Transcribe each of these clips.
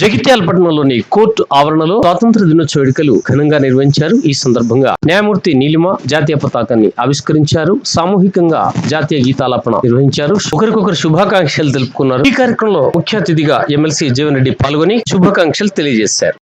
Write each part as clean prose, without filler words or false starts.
జగిత్యాల పట్టణంలోని కోర్టు ఆవరణలో స్వాతంత్ర దినోత్సవ వేడుకలు ఘనంగా నిర్వహించారు. ఈ సందర్భంగా న్యాయమూర్తి నీలిమ జాతీయ పతాకాన్ని ఆవిష్కరించారు. సామూహికంగా జాతీయ గీతాలాపన నిర్వహించారు. ఒకరికొకరు శుభాకాంక్షలు తెలుపుకున్నారు. ఈ కార్యక్రమంలో ముఖ్య అతిథిగా ఎమ్మెల్సీ జీవన్ రెడ్డి పాల్గొని శుభాకాంక్షలు తెలియజేశారు.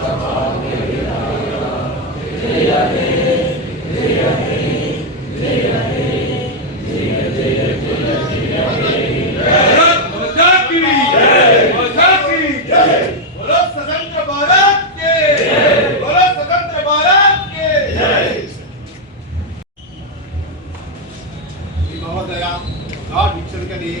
गॉड विचरण के लिए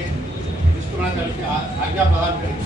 विश्वकर्मा करके आज्ञा प्रदान करें।